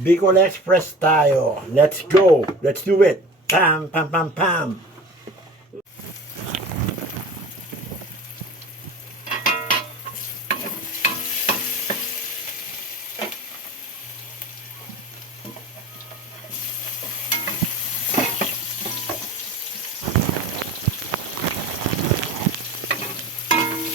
Bicol Express tayo. Let's go. Let's do it. Pam, pam, pam, pam.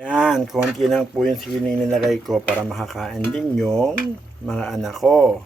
Yan, konti lang po yung siling nilagay ko para makakain din yung mga anak ko.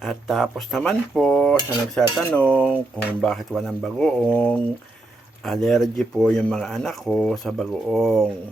At tapos naman po, sa nagsatanong kung bakit walang bagoong, allergy po yung mga anak ko sa bagoong.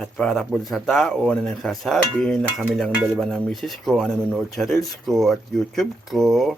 At para po sa tao na nagsasabi na kami lang dalawa ng misis ko ang nanonood sa Reels ko at YouTube ko,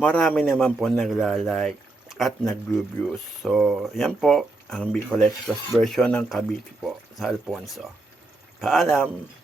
marami naman po nagla-like at nag-views. So, yan po ang Bicol Express version ng Cavite po sa Alfonso. Paalam!